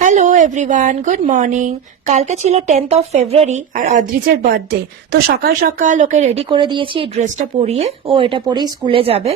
Hello everyone, good morning. কালকে ছিল 10th of February R অদ্রিজের birthday. তো সকাল সকাল ওকে রেডি করে দিয়েছি এই ড্রেসটা পরিয়ে। ও এটা পরেই স্কুলে যাবে।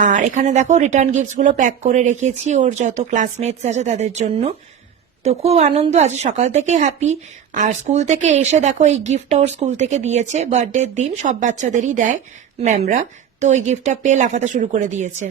আর এখানে দেখো রিটার্ন গিফটস গুলো প্যাক করে রেখেছি ওর যত ক্লাসমেটস আছে তাদের জন্য। তো খুব আনন্দ আছে, সকাল থেকে হ্যাপি। আর স্কুল থেকে এসে দেখো এই গিফটটা ওর স্কুল থেকে দিয়েছে। বার্থডের দিন সব বাচ্চাদেরই দেয় ম্যামরা, তো ওই গিফটটা পেয়ে লাফাতে শুরু করে দিয়েছে।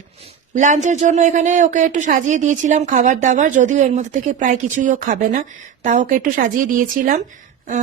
লাঞ্চের জন্য এখানে ওকে একটু সাজিয়ে দিয়েছিলাম খাবার দাবার, যদিও এর মধ্যে থেকে প্রায় কিছুই ও খাবে না, তাও ওকে একটু সাজিয়ে দিয়েছিলাম।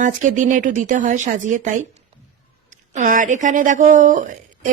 আজকের দিনে একটু দিতে হয় সাজিয়ে, তাই। আর এখানে দেখো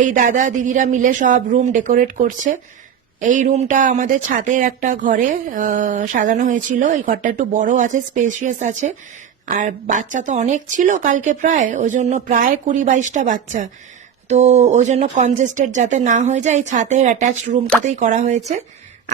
এই দাদা দিদিরা মিলে সব রুম ডেকোরেট করছে। এই রুমটা আমাদের ছাদের একটা ঘরে সাজানো হয়েছিল। এই ঘরটা একটু বড় আছে, স্পেশিয়াস আছে। আর বাচ্চা তো অনেক ছিল কালকে, প্রায় ওই জন্য প্রায় 20-22টা বাচ্চা। তো ওই জন্য কনজেস্টেড যাতে না হয়ে যায়, এই ছাদের অ্যাটাচ রুমটাতেই করা হয়েছে।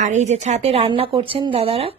আর এই যে ছাদে রান্না করছেন দাদারা।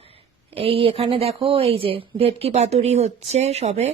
এই এখানে দেখো এই যে ভেটকি পাতুরি হচ্ছে সবে,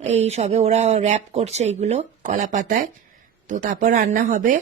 এই সবে ওরা র্যাপ করছে এইগুলো কলা পাতায়। তো তারপর রান্না হবে।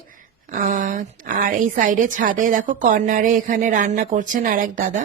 আর এই সাইডে ছাদে দেখো কর্নারে এখানে রান্না করছেন আর এক দাদা।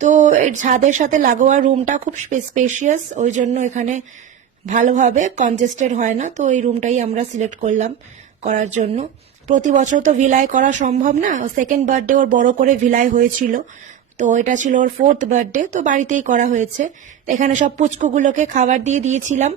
তো এই ছাদের সাথে লাগোয়া রুমটা খুব স্পেশিয়াস, ওই জন্য এখানে ভালোভাবে কনজেস্টেড হয় না। তো এই রুমটাই আমরা সিলেক্ট করলাম করার জন্য। প্রতি বছর তো ভিলাই করা সম্ভব না, সেকেন্ড বার্থডে ওর বড় করে ভিলাই হয়েছিল, তো এটা ছিল ওর 4th বার্থডে, তো বাড়িতেই করা হয়েছে। এখানে সব পুচকুগুলোকে খাবার দিয়ে দিয়েছিলাম।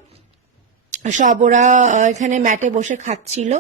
সব ওরা এখানে ম্যাটে বসে খাচ্ছিল।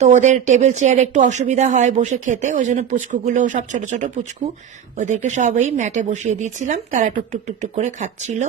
তো ওদের টেবিল চেয়ার একটু অসুবিধা হয় বসে খেতে, ওই জন্য পুচকুগুলো সব ছোট ছোট পুচকু, ওদেরকে সব এই ম্যাটে বসিয়ে দিয়েছিলাম, তারা টুকটুক টুকটুক করে খাচ্ছিল।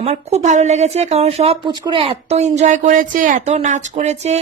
আমার খুব ভালো লেগেছে, কারণ সব পুচকুরে এত এনজয় করেছে, এত নাচ করেছে।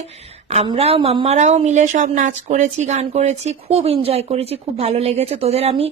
আমরাও মাম্মারাও মিলে সব নাচ করেছি, গান করেছি, খুব এনজয় করেছি, খুব ভালো লেগেছে। তোদের আমি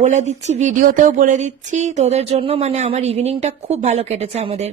বলে দিচ্ছি, ভিডিওতেও বলে দিচ্ছি, তোদের জন্য মানে আমার ইভিনিংটা খুব ভালো কেটেছে আমাদের।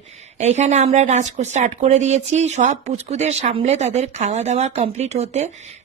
এইখানে আমরা নাচ স্টার্ট করে দিয়েছি, সব পুচকুদের সামলে তাদের খাওয়া দাওয়া কমপ্লিট হতে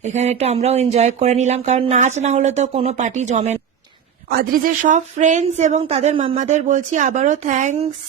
এখানে একটু আমরাও এনজয় করে নিলাম, কারণ নাচ না হলে তো কোনো পার্টি জমে না। অদ্রিজের সব ফ্রেন্ডস এবং তাদের মাম্মাদের বলছি আবারও থ্যাঙ্কস,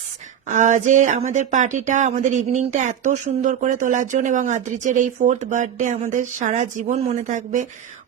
যে আমাদের পার্টিটা, আমাদের ইভিনিংটা এত সুন্দর করে তোলার জন্য। এবং অদ্রিজের এই 4th বার্থডে আমাদের সারা জীবন মনে থাকবে।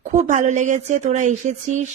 খুব ভালো লেগেছে তোরা এসেছিস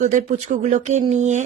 তোদের পুচকুগুলোকে নিয়ে।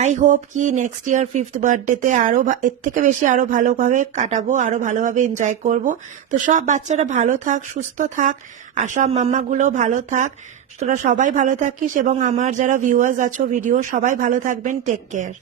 আই হোপ কি নেক্সট ইয়ার 5th বার্থডেতে আরো এর থেকে বেশি আরো ভালোভাবে কাটাবো, আরো ভালোভাবে এনজয় করব। তো সব বাচ্চারা ভালো থাক, সুস্থ থাক, আর সব মাম্মাগুলো ভালো থাক। তোরা সবাই ভালো থাকিস, এবং আমার যারা ভিউয়ার্স আছো ভিডিও, সবাই ভালো থাকবেন। Take care.